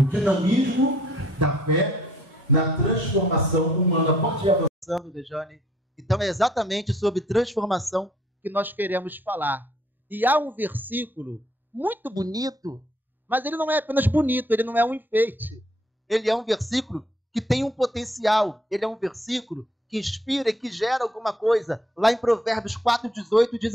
o dinamismo da fé na transformação humana. Pode ir avançando, Rejane. Então é exatamente sobre transformação que nós queremos falar. E há um versículo muito bonito, mas ele não é apenas bonito, ele não é um enfeite. Ele é um versículo que tem um potencial, ele é um versículo que inspira e que gera alguma coisa. Lá em Provérbios 4,18 diz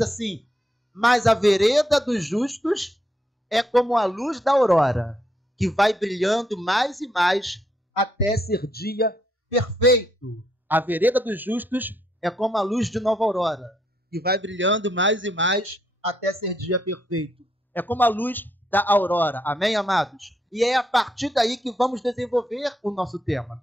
assim: mas a vereda dos justos é como a luz da aurora, que vai brilhando mais e mais até ser dia perfeito. A vereda dos justos é como a luz de nova aurora, que vai brilhando mais e mais até ser dia perfeito. É como a luz da aurora. Amém, amados? E é a partir daí que vamos desenvolver o nosso tema.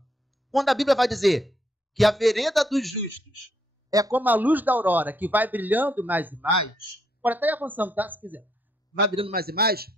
Quando a Bíblia vai dizer que a vereda dos justos é como a luz da aurora, que vai brilhando mais e mais, pode até ir avançando, tá? Se quiser. Vai brilhando mais e mais.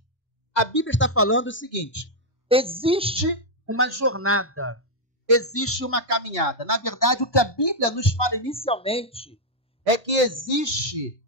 A Bíblia está falando o seguinte: existe uma jornada, existe uma caminhada. Na verdade, o que a Bíblia nos fala inicialmente é que existe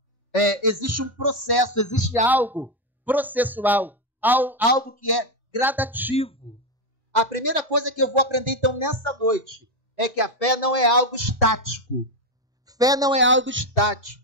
um processo, existe algo processual, algo que é gradativo. A primeira coisa que eu vou aprender, então, nessa noite, é que a fé não é algo estático. Fé não é algo estático.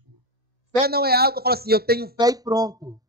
Fé não é algo que eu falo assim, eu tenho fé e pronto.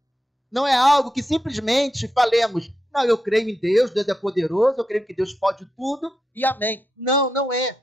Não é algo que simplesmente falemos, não, eu creio em Deus, Deus é poderoso, eu creio que Deus pode tudo e amém. Não, não é.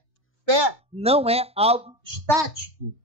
Fé não é algo estático.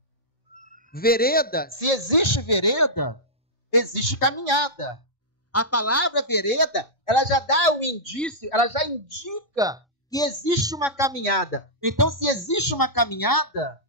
Vereda, se existe vereda, existe caminhada. A palavra vereda, ela já dá um indício, ela já indica que existe uma caminhada. Então, se existe uma caminhada,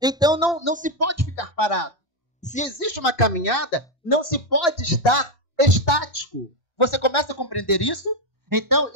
então não se pode ficar parado. Se existe uma caminhada, não se pode estar estático. Você começa a compreender isso? Então,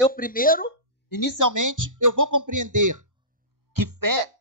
inicialmente, eu vou compreender que fé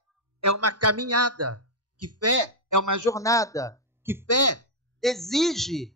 é uma caminhada, que fé é uma jornada, que fé exige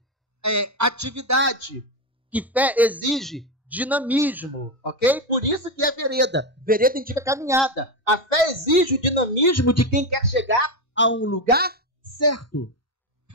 atividade, que fé exige dinamismo, ok? Por isso que é vereda. Vereda indica caminhada. A fé exige o dinamismo de quem quer chegar a um lugar certo.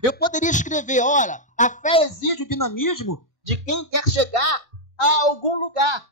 Eu poderia escrever, ora, a fé exige o dinamismo de quem quer chegar a algum lugar.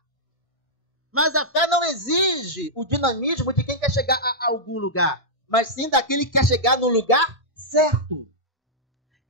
Mas a fé não exige o dinamismo de quem quer chegar a algum lugar, mas sim daquele que quer chegar no lugar certo.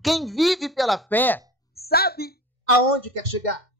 Quem vive pela fé sabe aonde quer chegar.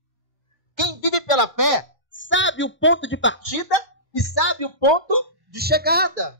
Quem vive pela fé sabe o ponto de partida e sabe o ponto de chegada.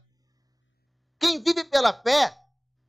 Quem vive pela fé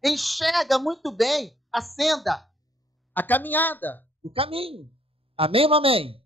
enxerga muito bem a senda, a caminhada, o caminho. Amém ou amém?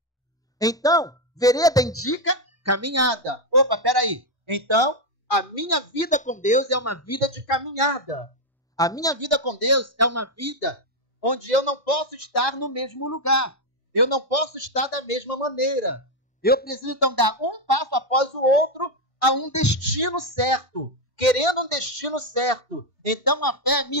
Então, vereda indica caminhada. Opa, peraí. Então, a minha vida com Deus é uma vida de caminhada. A minha vida com Deus é uma vida onde eu não posso estar no mesmo lugar. Eu não posso estar da mesma maneira. Eu preciso, então, dar um passo após o outro a um destino certo. Querendo um destino certo. Então, a fé me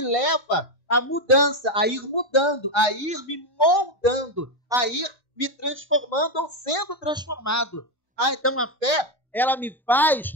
leva à mudança, a ir mudando, a ir me moldando, a ir me transformando ou sendo transformado. Então, a fé, ela me faz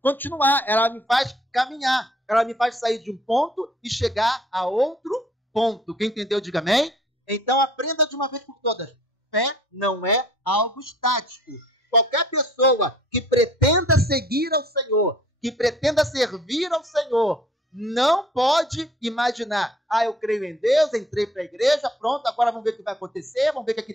continuar, ela me faz caminhar, ela me faz sair de um ponto e chegar a outro ponto. Quem entendeu, diga amém. Então, aprenda de uma vez por todas. Fé não é algo estático. Qualquer pessoa que pretenda seguir ao Senhor, que pretenda servir ao Senhor, não pode imaginar, eu creio em Deus, entrei para a igreja, pronto, agora vamos ver o que vai acontecer, vamos ver o que é que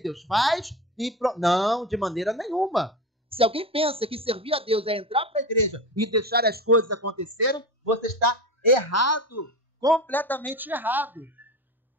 Deus faz, e pronto. Não, de maneira nenhuma. Se alguém pensa que servir a Deus é entrar para a igreja e deixar as coisas acontecerem, você está errado, completamente errado.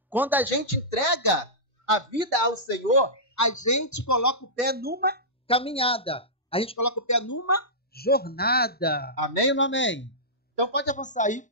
Quando a gente entrega a vida ao Senhor, a gente coloca o pé numa caminhada. A gente coloca o pé numa jornada. Amém ou não amém? Então pode avançar aí.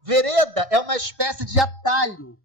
Vereda é uma espécie de atalho.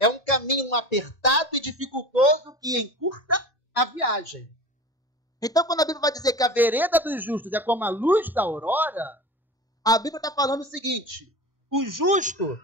É um caminho apertado e dificultoso que encurta a viagem. Então, quando a Bíblia vai dizer que a vereda dos justos é como a luz da aurora, a Bíblia está falando o seguinte: o justo,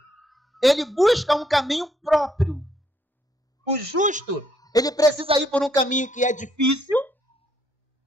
ele busca um caminho próprio. O justo, ele precisa ir por um caminho que é difícil,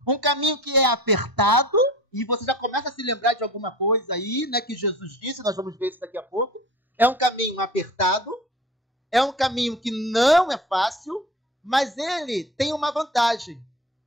um caminho que é apertado, e você já começa a se lembrar de alguma coisa aí, né, que Jesus disse, nós vamos ver isso daqui a pouco. É um caminho apertado, é um caminho que não é fácil, Mas ele tem uma vantagem.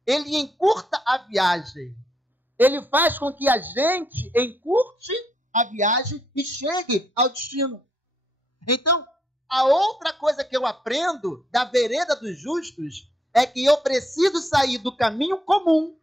Ele encurta a viagem. Ele faz com que a gente encurte a viagem e chegue ao destino. Então, a outra coisa que eu aprendo da vereda dos justos é que eu preciso sair do caminho comum,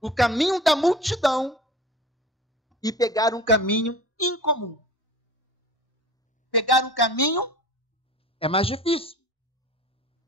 o caminho da multidão, e pegar um caminho incomum. Pegar um caminho é mais difícil,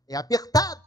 é apertado,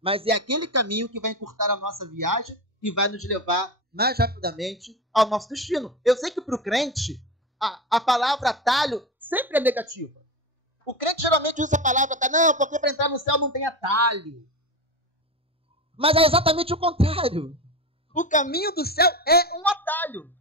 mas é aquele caminho que vai encurtar a nossa viagem e vai nos levar mais rapidamente ao nosso destino. Eu sei que para o crente, a palavra atalho sempre é negativa. O crente geralmente usa a palavra atalho, não, porque para entrar no céu não tem atalho. Mas é exatamente o contrário. O caminho do céu é um atalho.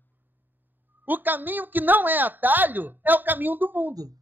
O caminho que não é atalho é o caminho do mundo.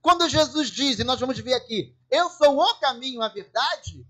Quando Jesus diz, e nós vamos ver aqui, eu sou o caminho, a verdade,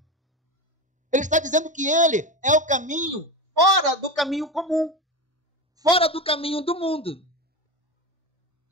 ele está dizendo que ele é o caminho fora do caminho comum, fora do caminho do mundo.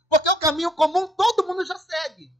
Porque o caminho comum todo mundo já segue.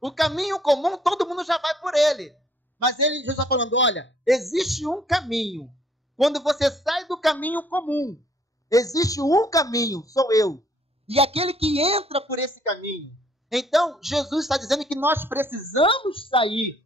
O caminho comum todo mundo já vai por ele. Mas Jesus está falando, olha, existe um caminho. Quando você sai do caminho comum, existe um caminho, sou eu. E aquele que entra por esse caminho. Então, Jesus está dizendo que nós precisamos sair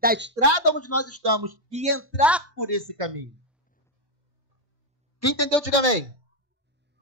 da estrada onde nós estamos e entrar por esse caminho. Quem entendeu, diga bem.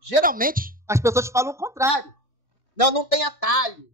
Geralmente, as pessoas falam o contrário. Não tem atalho.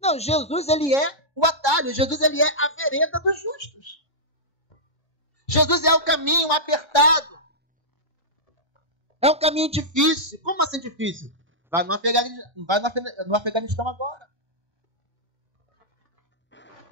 Não, Jesus, ele é o atalho. Jesus, ele é a vereda dos justos. Jesus é o caminho apertado. É um caminho difícil. Como assim difícil? Vai no Afeganistão agora.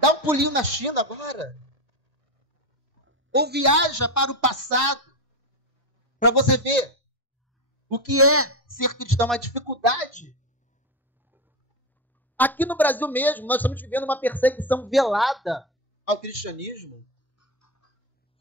Dá um pulinho na China agora. Ou viaja para o passado. Para você ver o que é ser cristão, a dificuldade. Aqui no Brasil mesmo, nós estamos vivendo uma perseguição velada ao cristianismo.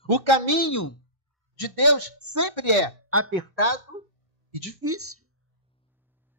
O caminho de Deus sempre é apertado e difícil.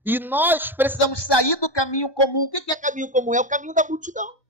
E nós precisamos sair do caminho comum. O que é caminho comum? É o caminho da multidão.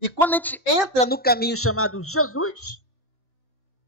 E quando a gente entra no caminho chamado Jesus,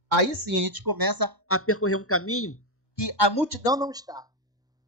aí sim a gente começa a percorrer um caminho que a multidão não está.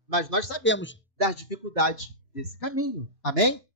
Mas nós sabemos das dificuldades desse caminho. Amém?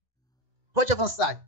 Pode avançar.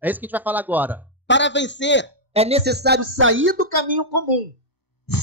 É isso que a gente vai falar agora. Para vencer, é necessário sair do caminho comum.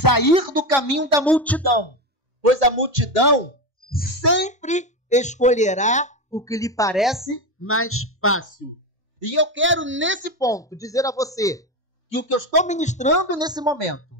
Sair do caminho da multidão. Pois a multidão sempre escolherá o que lhe parece mais fácil. E eu quero, nesse ponto, dizer a você que o que eu estou ministrando nesse momento,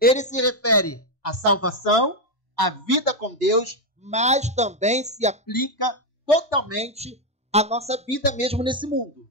ele se refere à salvação, à vida com Deus, mas também se aplica totalmente à nossa vida mesmo nesse mundo.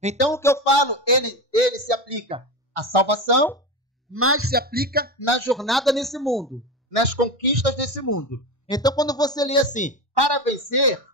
Então, o que eu falo, ele se aplica à salvação, mas se aplica na jornada nesse mundo, nas conquistas desse mundo. Então, quando você lê assim, para vencer,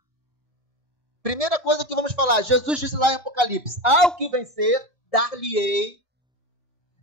primeira coisa que vamos falar, Jesus disse lá em Apocalipse, ao que vencer, dar-lhe-ei.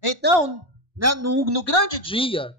Então, no grande dia,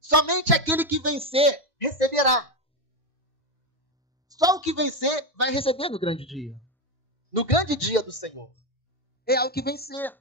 somente aquele que vencer receberá. Só o que vencer vai receber no grande dia. No grande dia do Senhor. É ao que vencer.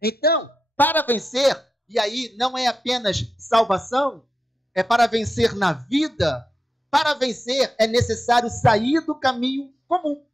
Então, para vencer, e aí não é apenas salvação, é para vencer na vida. Para vencer é necessário sair do caminho comum.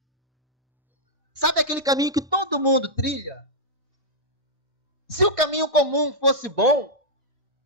Sabe aquele caminho que todo mundo trilha? Se o caminho comum fosse bom,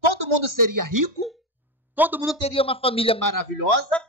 todo mundo seria rico, todo mundo teria uma família maravilhosa,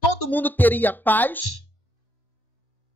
todo mundo teria paz,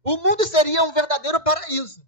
o mundo seria um verdadeiro paraíso.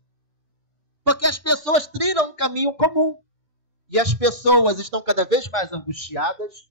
Porque as pessoas trilham um caminho comum. E as pessoas estão cada vez mais angustiadas,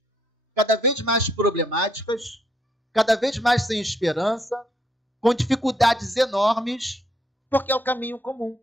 cada vez mais problemáticas, cada vez mais sem esperança, com dificuldades enormes, porque é o caminho comum.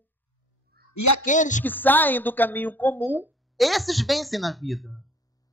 E aqueles que saem do caminho comum, esses vencem na vida.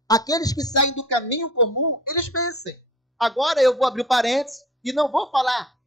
Aqueles que saem do caminho comum, eles vencem. Agora eu vou abrir o parênteses e não vou falar,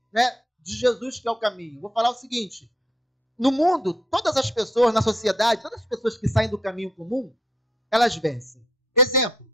de Jesus que é o caminho. Vou falar o seguinte, no mundo, todas as pessoas, na sociedade, todas as pessoas que saem do caminho comum, elas vencem. Exemplo,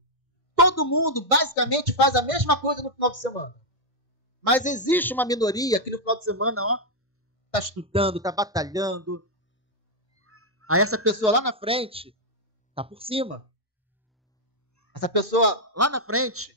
todo mundo basicamente faz a mesma coisa no final de semana. Mas existe uma minoria que no final de semana, está estudando, está batalhando. Aí essa pessoa lá na frente está por cima. Essa pessoa lá na frente,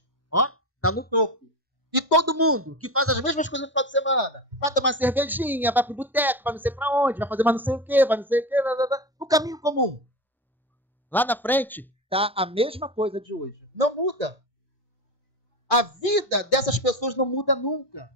está no topo. E todo mundo que faz as mesmas coisas no final de semana, vai tomar cervejinha, vai pro boteco, vai não sei para onde, vai fazer mais não sei o quê, vai não sei o quê, no caminho comum. Lá na frente está a mesma coisa de hoje. Não muda. A vida dessas pessoas não muda nunca.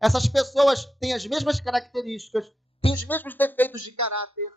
Essas pessoas têm as mesmas características, têm os mesmos defeitos de caráter,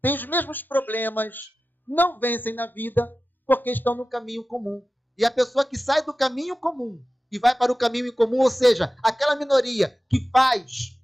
têm os mesmos problemas, não vencem na vida porque estão no caminho comum. E a pessoa que sai do caminho comum e vai para o caminho incomum, ou seja, aquela minoria que faz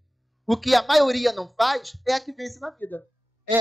o que a maioria não faz, é a que vence na vida.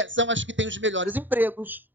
São as que têm os melhores empregos,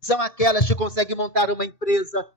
são aquelas que conseguem montar uma empresa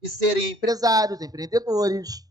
e serem empresários, empreendedores,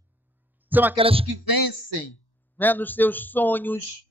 são aquelas que vencem, né, nos seus sonhos,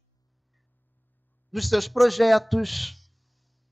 nos seus projetos,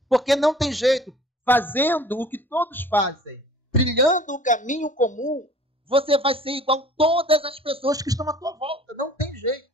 porque não tem jeito, fazendo o que todos fazem, trilhando o caminho comum, você vai ser igual a todas as pessoas que estão à tua volta. Não tem jeito.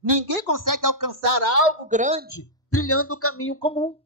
Ninguém consegue alcançar algo grande trilhando o caminho comum,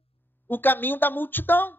o caminho da multidão.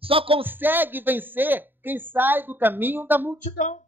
Só consegue vencer quem sai do caminho da multidão.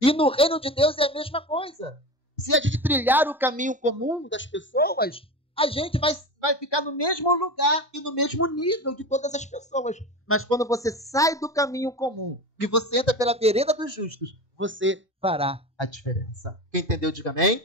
E no reino de Deus é a mesma coisa. Se a gente trilhar o caminho comum das pessoas, a gente vai ficar no mesmo lugar e no mesmo nível de todas as pessoas. Mas quando você sai do caminho comum e você entra pela vereda dos justos, você fará a diferença. Quem entendeu, diga amém.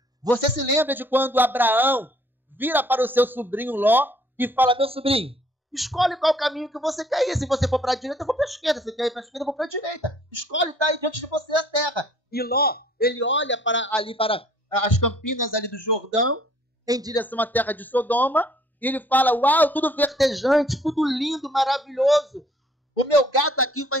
Você se lembra de quando Abraão vira para o seu sobrinho Ló e fala: meu sobrinho, escolhe qual caminho que você quer ir. Se você for para a direita, eu vou para a esquerda. Se você quer ir para a esquerda, eu vou para a direita. Escolhe, está aí diante de você a terra. E Ló, ele olha para as campinas ali do Jordão, em direção à terra de Sodoma, e ele fala: uau, tudo verdejante, tudo lindo, maravilhoso. O meu gado aqui vai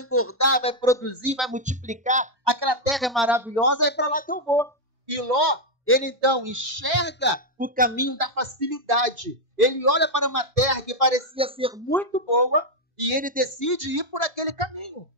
engordar, vai produzir, vai multiplicar. Aquela terra é maravilhosa, é para lá que eu vou. E Ló, ele então enxerga o caminho da facilidade. Ele olha para uma terra que parecia ser muito boa e ele decide ir por aquele caminho.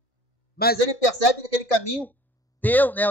Mas ele percebe que aquele caminho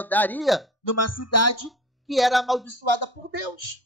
daria numa cidade que era amaldiçoada por Deus.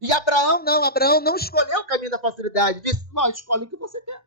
E Abraão não escolheu o caminho da facilidade. Disse: Ló, escolhe o que você quer.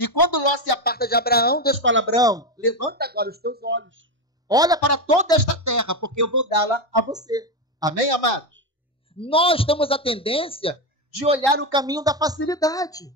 E quando Ló se aparta de Abraão, Deus fala: Abraão, levanta agora os teus olhos. Olha para toda esta terra, porque eu vou dá-la a você. Amém, amados? Nós temos a tendência de olhar o caminho da facilidade.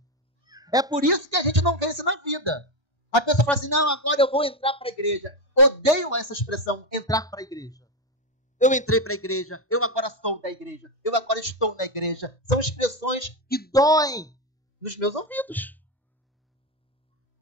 É por isso que a gente não vence na vida. A pessoa fala assim: não, agora eu vou entrar para a igreja. Odeio essa expressão, entrar para a igreja. Eu entrei para a igreja, eu agora sou da igreja, eu agora estou na igreja. São expressões que doem nos meus ouvidos.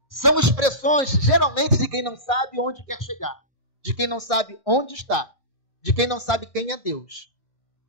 São expressões, geralmente, de quem não sabe onde quer chegar, de quem não sabe onde está, de quem não sabe quem é Deus,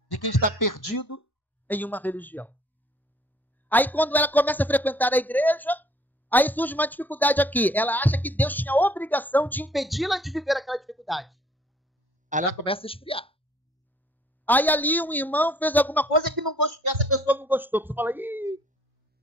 de quem está perdido em uma religião. Aí, quando ela começa a frequentar a igreja, aí surge uma dificuldade aqui. Ela acha que Deus tinha a obrigação de impedi-la de viver aquela dificuldade. Aí ela começa a esfriar. Aí ali um irmão fez alguma coisa que essa pessoa não gostou. Você fala: ih,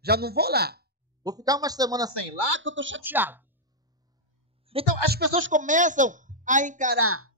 já não vou lá. Vou ficar uma semana sem ir lá que eu estou chateado. Então as pessoas começam a encarar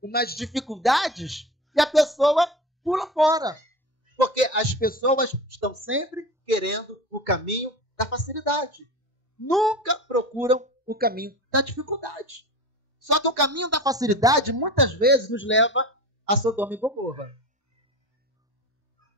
umas dificuldades e a pessoa pula fora. Porque as pessoas estão sempre querendo o caminho da facilidade. Nunca procuram o caminho da dificuldade. Só que o caminho da facilidade, muitas vezes, nos leva a Sodoma e Gomorra.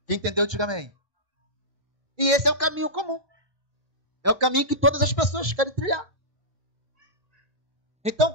Quem entendeu, diga amém. E esse é o caminho comum. É o caminho que todas as pessoas querem trilhar. Então,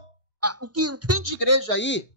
o que tem de igreja aí,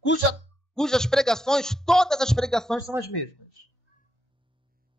cujas pregações, todas as pregações são as mesmas.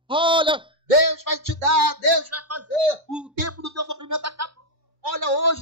Olha, Deus vai te dar, Deus vai fazer, o tempo do teu sofrimento acabou. Olha, hoje,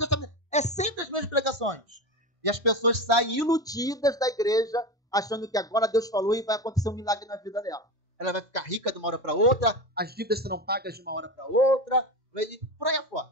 é sempre as mesmas pregações. E as pessoas saem iludidas da igreja, achando que agora Deus falou e vai acontecer um milagre na vida dela. Ela vai ficar rica de uma hora para outra, as dívidas serão pagas de uma hora para outra, e por aí afora.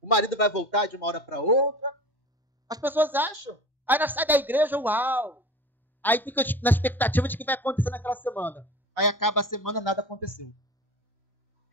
O marido vai voltar de uma hora para outra. As pessoas acham. Aí ela sai da igreja, uau! Aí fica na expectativa de que vai acontecer naquela semana. Aí acaba a semana, nada aconteceu.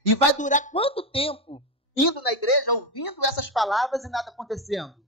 E vai durar quanto tempo indo na igreja, ouvindo essas palavras e nada acontecendo?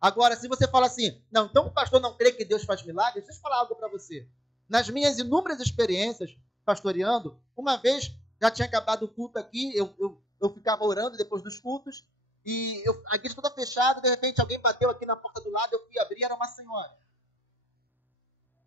Agora, se você fala assim, não, então o pastor não crê que Deus faz milagres, deixa eu falar algo para você. Nas minhas inúmeras experiências pastoreando, uma vez já tinha acabado o culto aqui, eu ficava orando depois dos cultos, e a igreja toda fechada, de repente alguém bateu aqui na porta do lado, eu fui abrir, era uma senhora.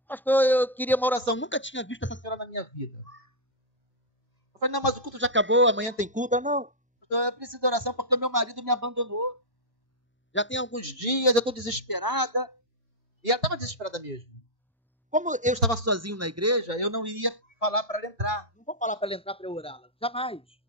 Pastor, eu queria uma oração, nunca tinha visto essa senhora na minha vida. Eu falei, não, mas o culto já acabou, amanhã tem culto. Não, pastor, eu preciso de oração porque o meu marido me abandonou. Já tem alguns dias, eu estou desesperada. E ela estava desesperada mesmo. Como eu estava sozinho na igreja, eu não iria falar para ela entrar. Não vou falar para ela entrar para eu orá-la. Jamais.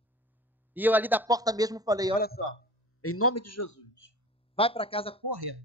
E eu ali da porta mesmo falei, olha só, em nome de Jesus, vai para casa correndo.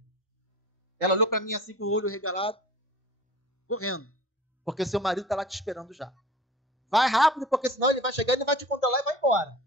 Ela olhou para mim assim com o olho regalado, correndo. Porque seu marido está lá te esperando já. Vai rápido, porque senão ele vai chegar, ele vai te controlar e vai embora.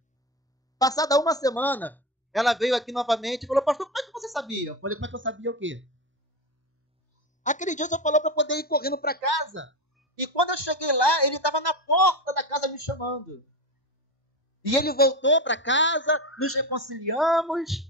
Passada uma semana, ela veio aqui novamente e falou, pastor, como é que você sabia? Eu falei, como é que eu sabia o quê? Aquele dia eu só falou para poder ir correndo para casa. E quando eu cheguei lá, ele estava na porta da casa me chamando. E ele voltou para casa, nos reconciliamos.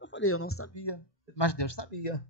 Eu falei, eu não sabia, mas Deus sabia.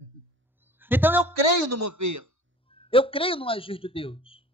Então eu creio no mover. Eu creio no agir de Deus.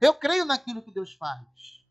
Eu creio naquilo que Deus faz.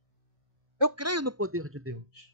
Eu creio no poder de Deus.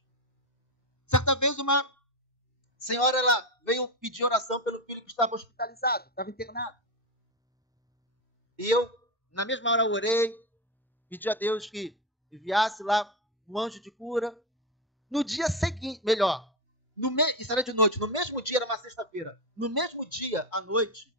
Certa vez uma senhora ela veio pedir oração pelo filho que estava hospitalizado, estava internado. E eu, na mesma hora, orei, pedi a Deus que enviasse lá um anjo de cura. No dia seguinte, melhor, isso era de noite, no mesmo dia, era uma sexta-feira, no mesmo dia, à noite,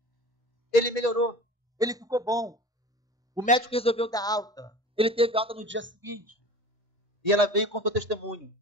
ele melhorou, ele ficou bom. O médico resolveu dar alta, ele teve alta no dia seguinte. E ela veio e contou testemunho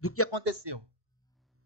do que aconteceu.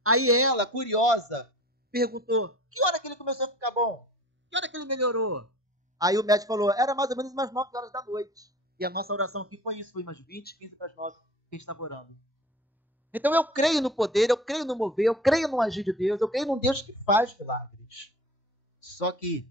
Aí ela, curiosa, perguntou, que hora que ele começou a ficar bom? Que hora que ele melhorou? Aí o médico falou, era mais ou menos umas 9 horas da noite. E a nossa oração aqui foi isso, foi umas 20, 15 para as 9 que a gente estava orando. Então eu creio no poder, eu creio no mover, eu creio no agir de Deus, eu creio num Deus que faz milagres. Só que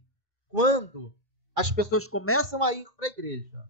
quando as pessoas começam a ir para a igreja,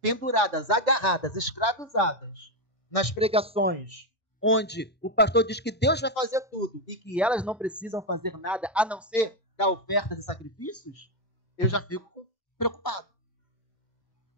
penduradas, agarradas, escravizadas, nas pregações, onde o pastor diz que Deus vai fazer tudo e que elas não precisam fazer nada a não ser dar ofertas e sacrifícios, eu já fico preocupado.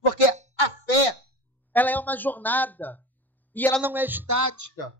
Porque a fé, ela é uma jornada e ela não é estática.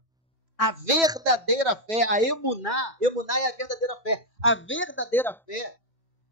A verdadeira fé, a emuná é a verdadeira fé. A verdadeira fé,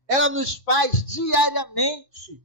ela nos faz diariamente.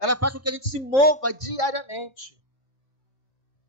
Ela faz com que a gente se mova diariamente.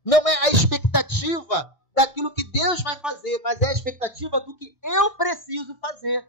Não é a expectativa daquilo que Deus vai fazer, mas é a expectativa do que eu preciso fazer.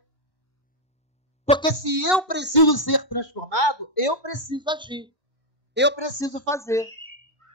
Porque se eu preciso ser transformado, eu preciso agir. Eu preciso fazer.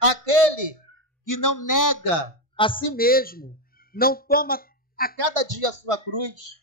Aquele que não nega a si mesmo, não toma a cada dia a sua cruz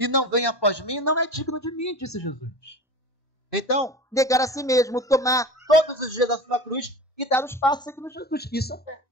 e não vem após mim, não é digno de mim, disse Jesus. Então, negar a si mesmo, tomar todos os dias a sua cruz e dar os passos seguindo Jesus. Isso é fé.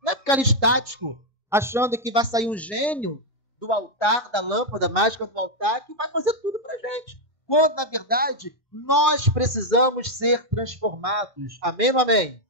Não é ficar estático, achando que vai sair um gênio do altar, da lâmpada mágica do altar, que vai fazer tudo pra gente. Quando, na verdade, nós precisamos ser transformados. Amém ou amém?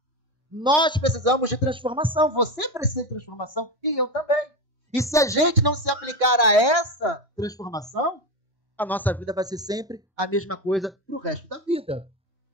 Nós precisamos de transformação. Você precisa de transformação e eu também. E se a gente não se aplicar a essa transformação, a nossa vida vai ser sempre a mesma coisa para o resto da vida.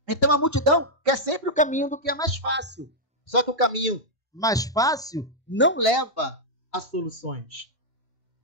Então a multidão quer sempre o caminho do que é mais fácil. Só que o caminho mais fácil não leva a soluções.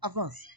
Avance.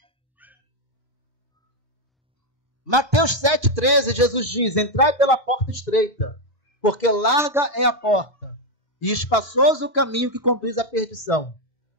Mateus 7,13, Jesus diz, entrai pela porta estreita, porque larga é a porta, e espaçoso o caminho que conduz à perdição.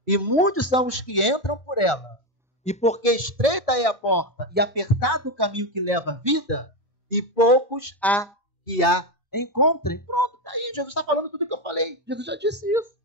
E muitos são os que entram por ela. E porque estreita é a porta, e apertado o caminho que leva à vida, e poucos há que a encontrem. Pronto, está aí, Jesus está falando tudo o que eu falei. Jesus já disse isso.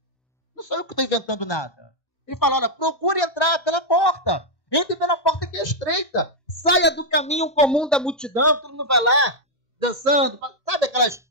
Não sou eu que estou inventando nada. Ele fala, olha, procure entrar pela porta. Entre pela porta que é estreita. Saia do caminho comum da multidão, todo mundo vai lá, dançando. Sabe aquelas...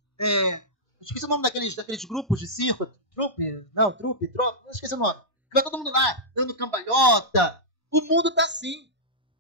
esqueci o nome daqueles grupos de circo. Trupe, não esqueci o nome. Que vai todo mundo lá, dando cambalhota. O mundo está assim.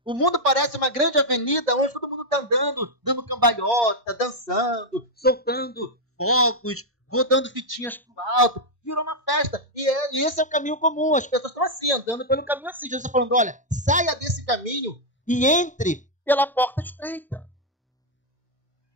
O mundo parece uma grande avenida, hoje todo mundo está andando, dando cambalhota, dançando, soltando fogos, botando fitinhas para o alto. Virou uma festa. E esse é o caminho comum. As pessoas estão assim, andando pelo caminho assim. Jesus está falando, olha, saia desse caminho e entre pela porta estreita.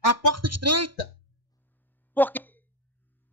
A porta estreita. Porque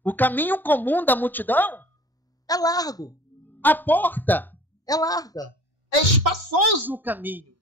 o caminho comum da multidão é largo. A porta é larga. É espaçoso o caminho.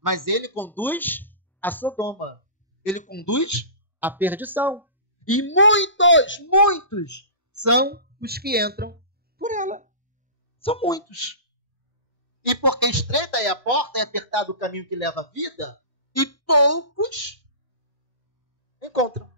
Mas ele conduz a Sodoma. Ele conduz à perdição. E muitos são os que entram por ela. São muitos. E porque estreita é a porta, é apertado o caminho que leva à vida, e poucos encontram.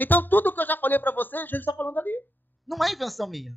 Então, tudo que eu já falei para vocês, Jesus está falando ali. Não é invenção minha.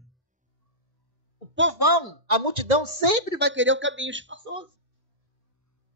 O povão, a multidão, sempre vai querer o caminho espaçoso.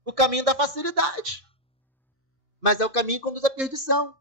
O caminho da facilidade. Mas é o caminho que conduz à perdição.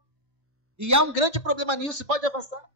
E há um grande problema nisso, pode avançar.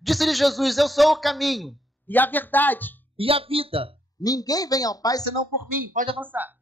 Disse-lhe Jesus, eu sou o caminho, e a verdade, e a vida. Ninguém vem ao Pai senão por mim. Pode avançar.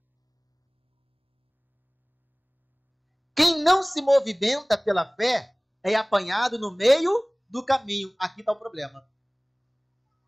Quem não se movimenta pela fé é apanhado no meio do caminho. Aqui está o problema.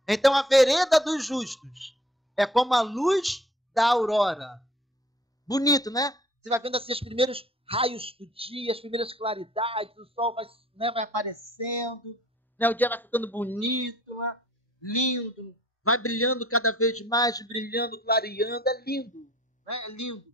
Então a vereda dos justos é como a luz da aurora. Bonito, né? Você vai vendo assim os primeiros raios do dia, as primeiras claridades, o sol vai, vai aparecendo, o dia vai ficando bonito, lindo, vai brilhando cada vez mais, brilhando, clareando, é lindo, é lindo.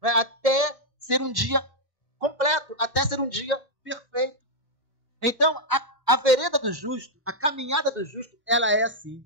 Até ser um dia completo, até ser um dia perfeito. Então, a vereda do justo, a caminhada do justo, ela é assim.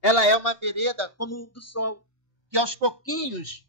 Ela é uma vereda como do sol, que aos pouquinhos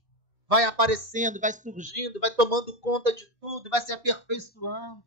vai aparecendo, vai surgindo, vai tomando conta de tudo, vai se aperfeiçoando,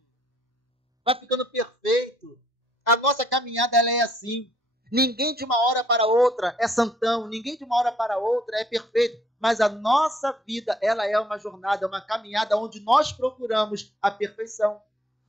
vai ficando perfeito. A nossa caminhada ela é assim. Ninguém de uma hora para outra é santão, ninguém de uma hora para outra é perfeito, mas a nossa vida ela é uma jornada, uma caminhada onde nós procuramos a perfeição,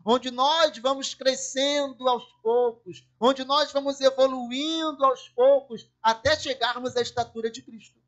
onde nós vamos crescendo aos poucos, onde nós vamos evoluindo aos poucos até chegarmos à estatura de Cristo.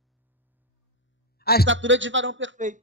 A estatura de varão perfeito.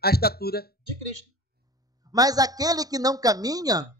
A estatura de Cristo. Mas aquele que não caminha,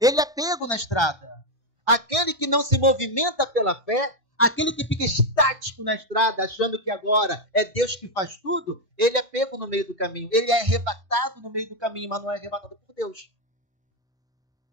ele é pego na estrada. Aquele que não se movimenta pela fé, aquele que fica estático na estrada, achando que agora é Deus que faz tudo, ele é pego no meio do caminho. Ele é arrebatado no meio do caminho, mas não é arrebatado por Deus.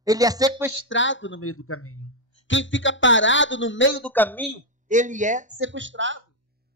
Ele é sequestrado no meio do caminho. Quem fica parado no meio do caminho, ele é sequestrado.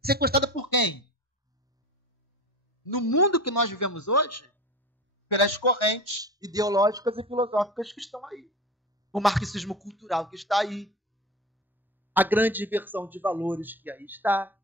Sequestrado por quem? No mundo que nós vivemos hoje, pelas correntes ideológicas e filosóficas que estão aí. O marxismo cultural que está aí. A grande inversão de valores que aí está.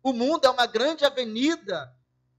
O mundo é uma grande avenida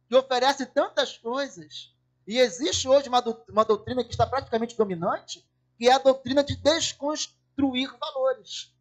que oferece tantas coisas. E existe hoje uma doutrina que está praticamente dominante, que é a doutrina de desconstruir valores.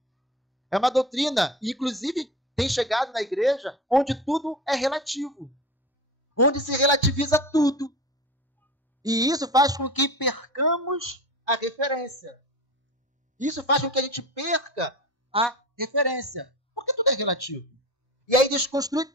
É uma doutrina, inclusive tem chegado na igreja, onde tudo é relativo. Onde se relativiza tudo. E isso faz com que percamos a referência. Isso faz com que a gente perca a referência. Porque tudo é relativo. E aí desconstrói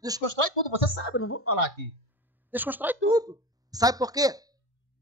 tudo. Você sabe, eu não vou falar aqui. Desconstrói tudo. Sabe por quê?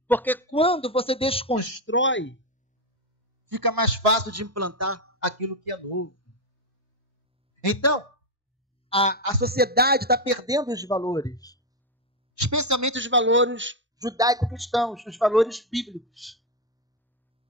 Porque quando você desconstrói, fica mais fácil de implantar aquilo que é novo. Então, a sociedade está perdendo os valores. Especialmente os valores judaico-cristãos, os valores bíblicos.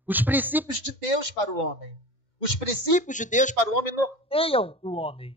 Os princípios de Deus para o homem. Os princípios de Deus para o homem norteiam o homem.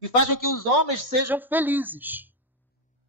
E fazem que os homens sejam felizes.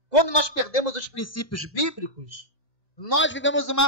Quando nós perdemos os princípios bíblicos, nós vivemos uma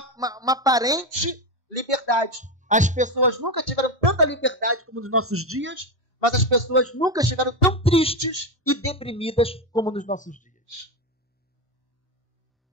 aparente liberdade. As pessoas nunca tiveram tanta liberdade como nos nossos dias, mas as pessoas nunca estiveram tão tristes e deprimidas como nos nossos dias.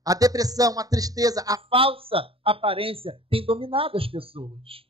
A depressão, a tristeza, a falsa aparência tem dominado as pessoas.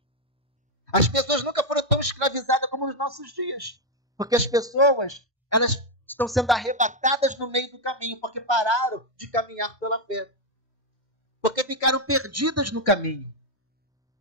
As pessoas nunca foram tão escravizadas como nos nossos dias. Porque as pessoas, elas estão sendo arrebatadas no meio do caminho, porque pararam de caminhar pela fé. Porque ficaram perdidas no caminho.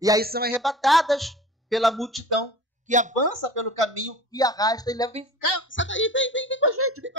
E aí são arrebatadas pela multidão que avança pelo caminho e arrasta e leva, vem, sai daí, vem com a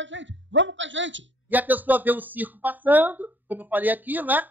gente, vamos com a gente. E a pessoa vê o circo passando, como eu falei aqui, né?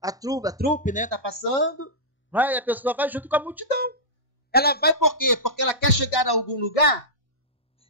A trupe, né? Tá passando, né? E a pessoa vai junto com a multidão. Ela vai por quê? Porque ela quer chegar a algum lugar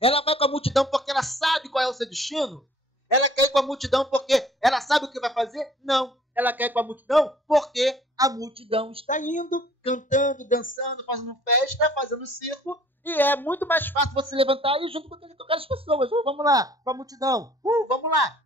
Ela vai com a multidão porque ela sabe qual é o seu destino? Ela quer ir com a multidão porque ela sabe o que vai fazer? Não. Ela quer ir com a multidão porque a multidão está indo, cantando, dançando, fazendo festa, fazendo circo. E é muito mais fácil você levantar e ir junto com aquelas pessoas. Vamos lá, com a multidão. Vamos lá.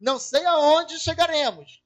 Não sei aonde chegaremos.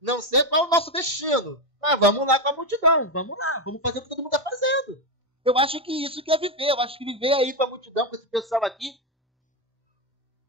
Não sei qual é o nosso destino. Mas vamos lá com a multidão. Vamos lá. Vamos fazer o que todo mundo está fazendo. Eu acho que isso que é viver. Eu acho que viver aí com a multidão, com esse pessoal aqui,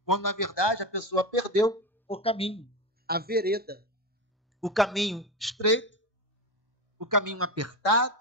quando na verdade a pessoa perdeu o caminho, a vereda. O caminho estreito, o caminho apertado,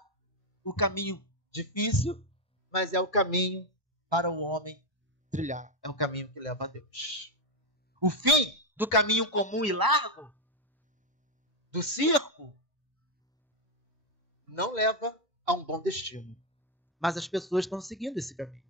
o caminho difícil, mas é o caminho para o homem trilhar. É o caminho que leva a Deus. O fim do caminho comum e largo, do circo, não leva a um bom destino. Mas as pessoas estão seguindo esse caminho.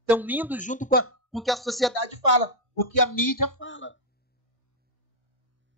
Estão indo junto com o que a sociedade fala, o que a mídia fala.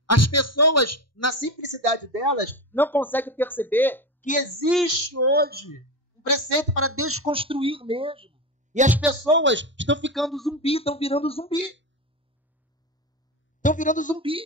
As pessoas, na simplicidade delas, não conseguem perceber que existe hoje um preceito para desconstruir mesmo. E as pessoas estão ficando zumbi, estão virando zumbi. Estão virando zumbi.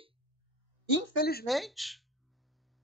Infelizmente.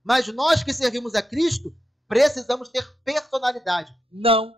Mas nós que servimos a Cristo, precisamos ter personalidade. Não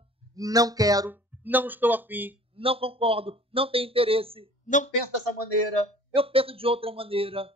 quero, não estou afim, não concordo, não tenho interesse, não penso dessa maneira, eu penso de outra maneira.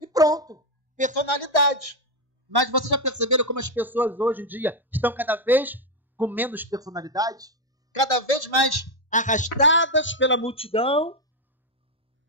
E pronto, personalidade. Mas vocês já perceberam como as pessoas hoje em dia estão cada vez com menos personalidade? Cada vez mais arrastadas pela multidão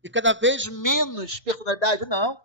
e cada vez menos personalidade? Não,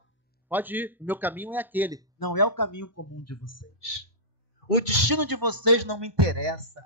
pode ir, o meu caminho é aquele. Não é o caminho comum de vocês. O destino de vocês não me interessa.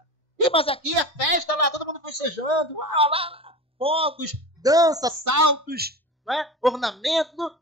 Mas aqui é festa lá, todo mundo festejando, lá, fogos, dança, saltos, né? Ornamento.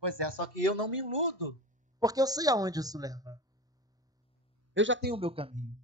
Pois é, só que eu não me iludo, porque eu sei aonde isso leva. Eu já tenho o meu caminho.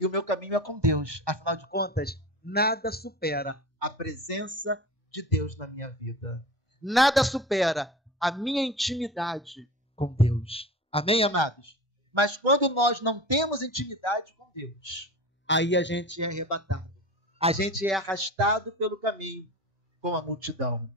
E o meu caminho é com Deus. Afinal de contas, nada supera a presença de Deus na minha vida. Nada supera a minha intimidade com Deus. Amém, amados? Mas quando nós não temos intimidade com Deus, aí a gente é arrebatado. A gente é arrastado pelo caminho com a multidão.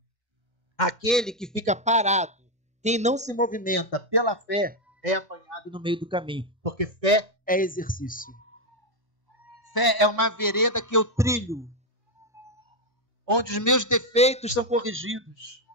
Aquele que fica parado, quem não se movimenta pela fé, é apanhado no meio do caminho. Porque fé é exercício. Fé é uma vereda que eu trilho, onde os meus defeitos são corrigidos.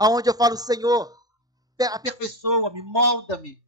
Onde eu falo, Senhor, aperfeiçoa-me, molda-me.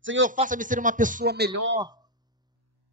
Senhor, faça-me ser uma pessoa melhor.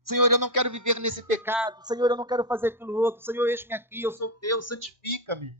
Senhor, eu não quero viver nesse pecado. Senhor, eu não quero fazer aquilo outro. Senhor, eis-me aqui, eu sou teu, santifica-me.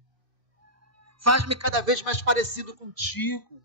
Faz-me cada vez mais parecido contigo.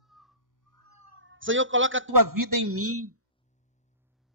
Senhor, coloca a tua vida em mim.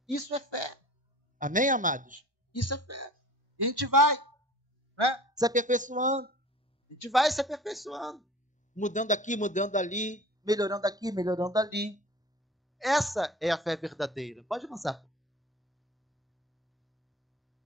Isso é fé. Amém, amados? Isso é fé. E a gente vai, né, se aperfeiçoando. A gente vai se aperfeiçoando. Mudando aqui, mudando ali. Melhorando aqui, melhorando ali. Essa é a fé verdadeira. Pode avançar.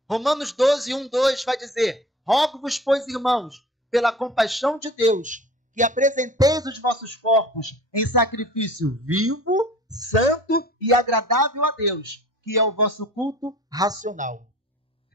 Romanos 12, 1, 2 vai dizer: rogo-vos, pois, irmãos, pela compaixão de Deus, que apresenteis os vossos corpos em sacrifício vivo, santo e agradável a Deus, que é o vosso culto racional.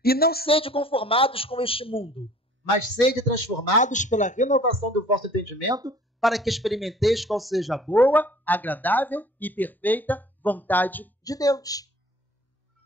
E não sede conformados com este mundo, mas sede transformados pela renovação do vosso entendimento, para que experimenteis qual seja a boa, agradável e perfeita vontade de Deus.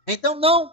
Então não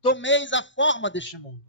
tomeis a forma deste mundo,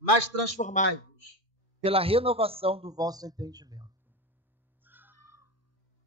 mas transformai-vos pela renovação do vosso entendimento.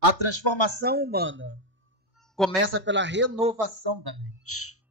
A transformação humana começa pela renovação da mente.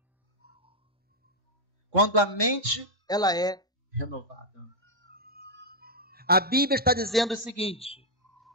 Quando a mente ela é renovada. A Bíblia está dizendo o seguinte: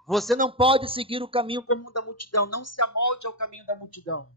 você não pode seguir o caminho comum da multidão. Não se amolde ao caminho da multidão.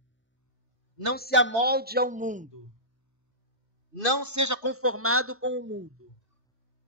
Não se amolde ao mundo. Não seja conformado com o mundo.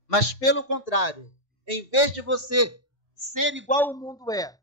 Mas, pelo contrário, em vez de você ser igual ao mundo é,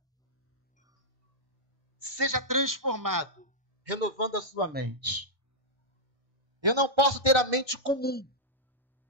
seja transformado, renovando a sua mente. Eu não posso ter a mente comum.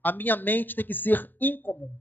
A minha mente tem que ser incomum.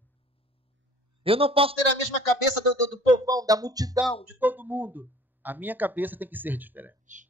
Eu não posso ter a mesma cabeça do povão, da multidão, de todo mundo. A minha cabeça tem que ser diferente.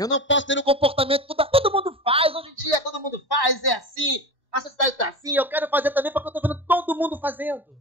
Eu não posso ter um comportamento que todo mundo faz. Hoje em dia todo mundo faz, é assim. A sociedade está assim. Eu quero fazer também porque eu estou vendo todo mundo fazendo.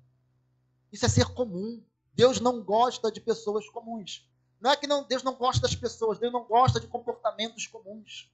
Isso é ser comum. Deus não gosta de pessoas comuns. Não é que Deus não gosta das pessoas. Deus não gosta de comportamentos comuns.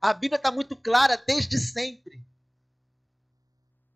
A Bíblia está muito clara desde sempre.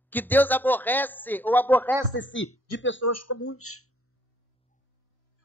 Que Deus aborrece ou aborrece-se de pessoas comuns.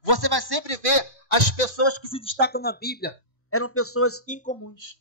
Você vai sempre ver as pessoas que se destacam na Bíblia. Eram pessoas incomuns.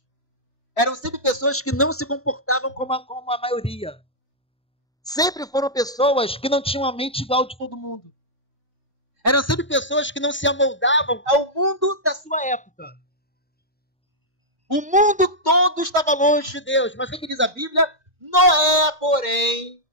Eram sempre pessoas que não se comportavam como a maioria. Sempre foram pessoas que não tinham a mente igual de todo mundo. Eram sempre pessoas que não se amoldavam ao mundo da sua época. O mundo todo estava longe de Deus. Mas o que diz a Bíblia? Noé, porém,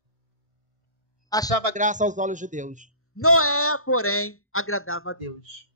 achava graça aos olhos de Deus. Noé, porém, agradava a Deus.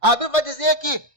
A Bíblia vai dizer que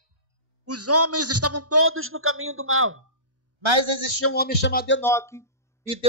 os homens estavam todos no caminho do mal. Mas existia um homem chamado Enoque. E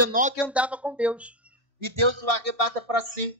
Enoque andava com Deus. E Deus o arrebata para si.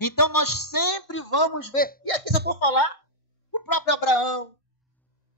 Então nós sempre vamos ver. E aqui se eu for falar, o próprio Abraão.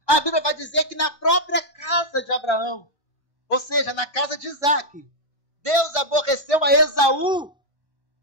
A Bíblia vai dizer que na própria casa de Abraão, ou seja, na casa de Isaac, Deus aborreceu a Esaú,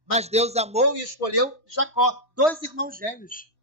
mas Deus amou e escolheu Jacó. 2 irmãos gêmeos.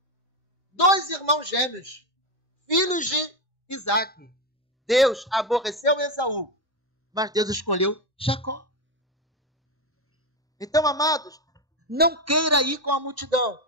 2 irmãos gêmeos. Filhos de Isaac. Deus aborreceu Esaú, mas Deus escolheu Jacó. Então, amados, não queira ir com a multidão.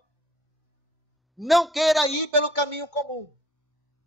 Não queira ir pelo caminho comum.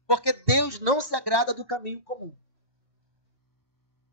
Porque Deus não se agrada do caminho comum.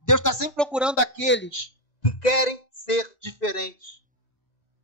Deus está sempre procurando aqueles que querem ser diferentes.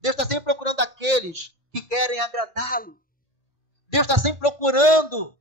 Deus está sempre procurando aqueles que querem agradá-lo. Deus está sempre procurando.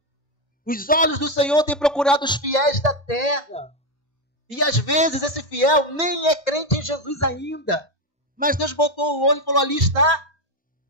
Os olhos do Senhor têm procurado os fiéis da terra. E às vezes esse fiel nem é crente em Jesus ainda. Mas Deus botou o olho e falou, ali está.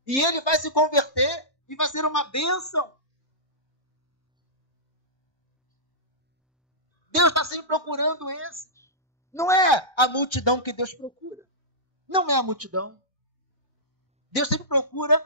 E ele vai se converter e vai ser uma bênção. Deus está sempre procurando esse. Não é a multidão que Deus procura. Não é a multidão. Deus sempre procura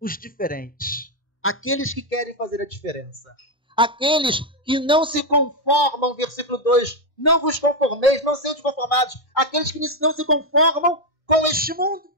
os diferentes. Aqueles que querem fazer a diferença. Aqueles que não se conformam, versículo 2, não vos conformeis, não sejam conformados. Aqueles que não se conformam com este mundo,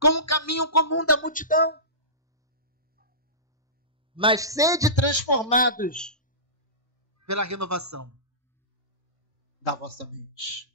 com o caminho comum da multidão. Mas sede transformados pela renovação da vossa mente.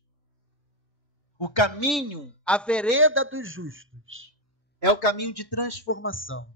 O caminho, a vereda dos justos, é o caminho de transformação.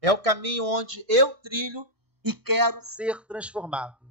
É o caminho onde eu trilho e quero ser transformado.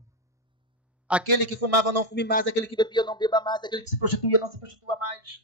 Aquele que fumava não fume mais, aquele que bebia não beba mais, aquele que se prostituía não se prostitua mais.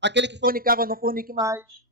Aquele que fornicava não fornique mais.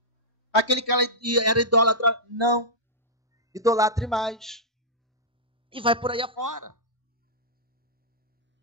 Aquele que era idólatra não idolatre mais. E vai por aí afora.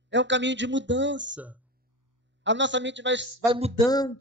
É um caminho de mudança. A nossa mente vai mudando.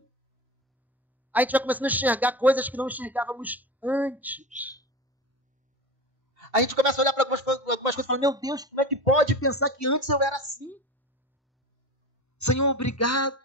A gente vai começando a enxergar coisas que não enxergávamos antes. A gente começa a olhar para algumas coisas e fala, meu Deus, como é que pode pensar que antes eu era assim? Senhor, obrigado.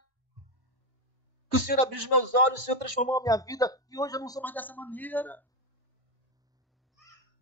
Que o Senhor abriu os meus olhos, o Senhor transformou a minha vida e hoje eu não sou mais dessa maneira.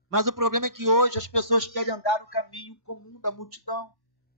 Mas o problema é que hoje as pessoas querem andar no caminho comum da multidão.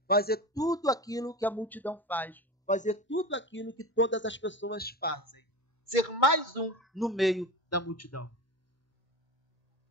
Fazer tudo aquilo que a multidão faz. Fazer tudo aquilo que todas as pessoas fazem. Ser mais um no meio da multidão.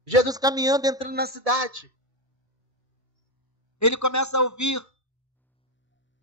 Jesus caminhando, entrando na cidade. Ele começa a ouvir.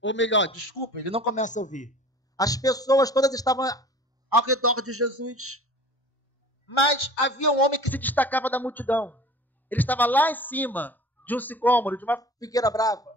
Ou melhor, desculpa, ele não começa a ouvir. As pessoas todas estavam ao redor de Jesus. Mas havia um homem que se destacava da multidão. Ele estava lá em cima de um sicômoro, de uma figueira brava.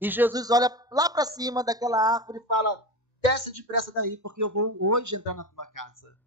E Jesus olha lá para cima daquela árvore e fala, desce depressa daí, porque eu vou hoje entrar na tua casa.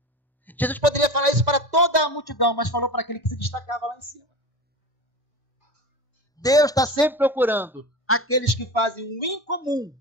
Jesus poderia falar isso para toda a multidão, mas falou para aquele que se destacava lá em cima. Deus está sempre procurando aqueles que fazem o incomum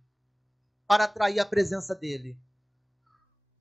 para atrair a presença dele.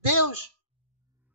Deus,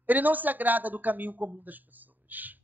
ele não se agrada do caminho comum das pessoas.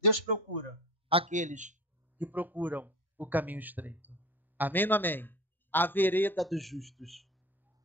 Deus procura aqueles que procuram o caminho estreito. Amém ou não amém? A vereda dos justos.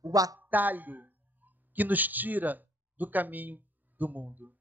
O atalho que nos tira do caminho do mundo.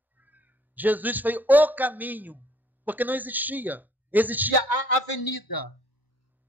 Jesus foi o caminho, porque não existia. Existia a avenida,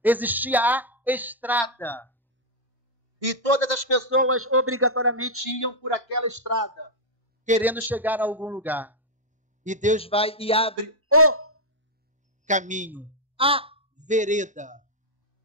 existia a estrada. E todas as pessoas obrigatoriamente iam por aquela estrada, querendo chegar a algum lugar. E Deus vai e abre o caminho, a vereda,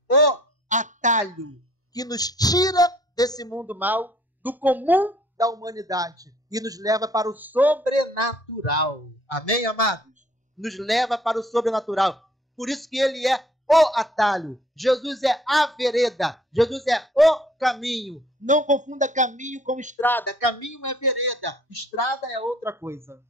o atalho que nos tira desse mundo mau, do comum da humanidade, e nos leva para o sobrenatural. Amém, amados? Nos leva para o sobrenatural. Por isso que ele é o atalho. Jesus é a vereda. Jesus é o caminho. Não confunda caminho com estrada. Caminho é vereda. Estrada é outra coisa.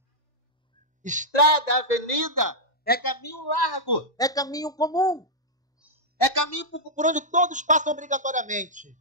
Estrada, avenida, é caminho largo. É caminho comum. É caminho por onde todos passam obrigatoriamente.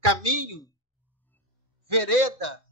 Caminho, vereda,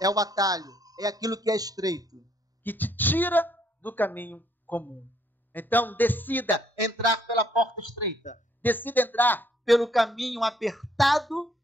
é o atalho. É aquilo que é estreito, que te tira do caminho comum. Então, decida entrar pela porta estreita. Decida entrar pelo caminho apertado,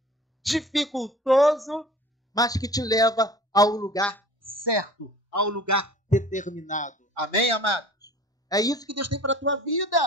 dificultoso, mas que te leva ao lugar certo, ao lugar determinado. Amém, amados? É isso que Deus tem para a tua vida.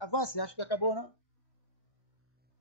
Avance, acho que acabou, não?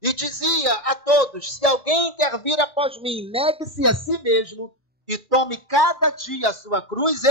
E dizia a todos, se alguém quer vir após mim, negue-se a si mesmo e tome cada dia a sua cruz e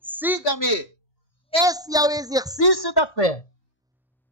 siga-me. Esse é o exercício da fé.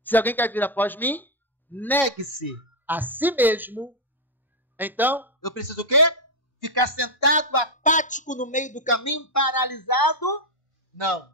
Se alguém quer vir após mim, negue-se a si mesmo. Então, eu preciso o quê? Ficar sentado, apático, no meio do caminho, paralisado? Não.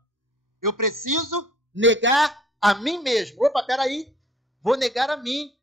Eu preciso negar a mim mesmo. Opa, peraí. Vou negar a mim.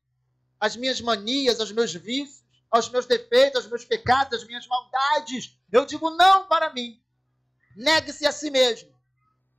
As minhas manias, os meus vícios, aos meus defeitos, aos meus pecados, as minhas maldades. Eu digo não para mim. Negue-se a si mesmo.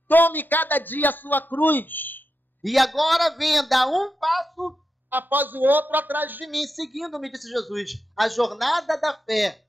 Tome cada dia a sua cruz. E agora venha dar um passo após o outro atrás de mim, seguindo-me, disse Jesus. A jornada da fé,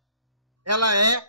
ela é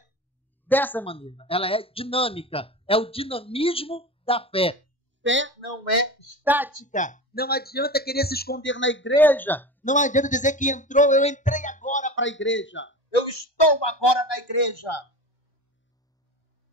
dessa maneira. Ela é dinâmica. É o dinamismo da fé. Fé não é estática. Não adianta querer se esconder na igreja. Não adianta dizer que entrou, eu entrei agora para a igreja. Eu estou agora na igreja.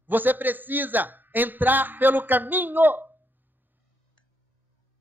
Você precisa entrar pelo caminho.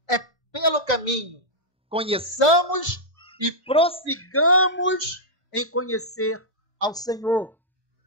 É pelo caminho. Conheçamos e prossigamos em conhecer ao Senhor.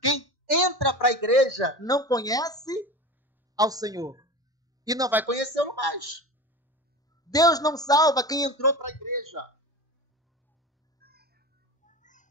Quem entra para a igreja não conhece ao Senhor. E não vai conhecê-lo mais. Deus não salva quem entrou para a igreja.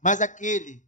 Mas aquele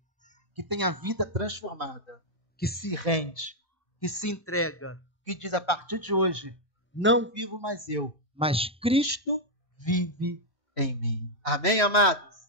que tem a vida transformada, que se rende, que se entrega, que diz a partir de hoje, não vivo mais eu, mas Cristo vive em mim. Amém, amados?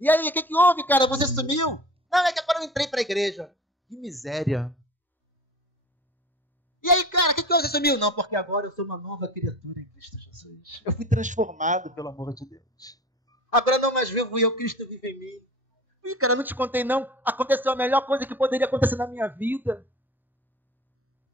E aí, o que houve, cara? Você sumiu? Não, é que agora eu entrei para a igreja. Que miséria. E aí, cara, o que você sumiu? Não, porque agora eu sou uma nova criatura em Cristo Jesus. Eu fui transformado pelo amor de Deus. Agora não mais vivo eu, Cristo vive em mim. Ih, cara, não te contei não. Aconteceu a melhor coisa que poderia acontecer na minha vida.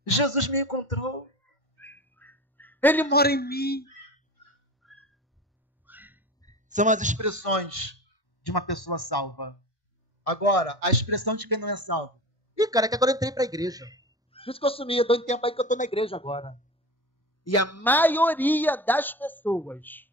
Jesus me encontrou. Ele mora em mim. São as expressões de uma pessoa salva. Agora, a expressão de quem não é salvo. Ih, cara, é que agora eu entrei para a igreja. Por isso que eu sumi, eu dou um tempo aí que eu estou na igreja agora. E a maioria das pessoas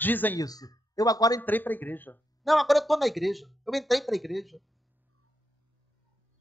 dizem isso. Eu agora entrei para a igreja. Não, agora eu estou na igreja. Eu entrei para a igreja.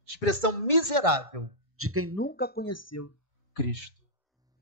Expressão miserável de quem nunca conheceu Cristo.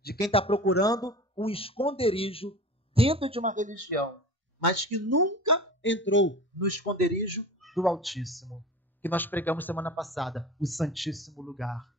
De quem está procurando um esconderijo dentro de uma religião, mas que nunca entrou no esconderijo do Altíssimo, que nós pregamos semana passada, o Santíssimo Lugar.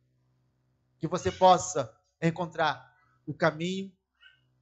Que você possa encontrar o caminho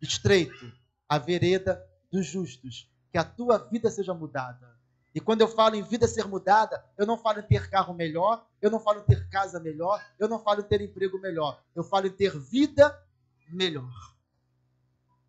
estreito, a vereda dos justos, que a tua vida seja mudada. E quando eu falo em vida ser mudada, eu não falo em ter carro melhor, eu não falo em ter casa melhor, eu não falo em ter emprego melhor, eu falo em ter vida melhor.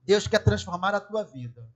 Deus quer transformar a tua vida.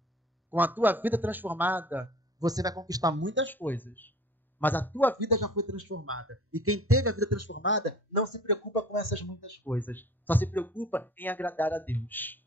Com a tua vida transformada, você vai conquistar muitas coisas. Mas a tua vida já foi transformada. E quem teve a vida transformada não se preocupa com essas muitas coisas. Só se preocupa em agradar a Deus.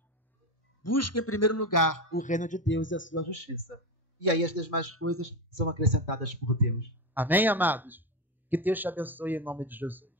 Busque em primeiro lugar o reino de Deus e a sua justiça. E aí as demais coisas são acrescentadas por Deus. Amém, amados? Que Deus te abençoe em nome de Jesus.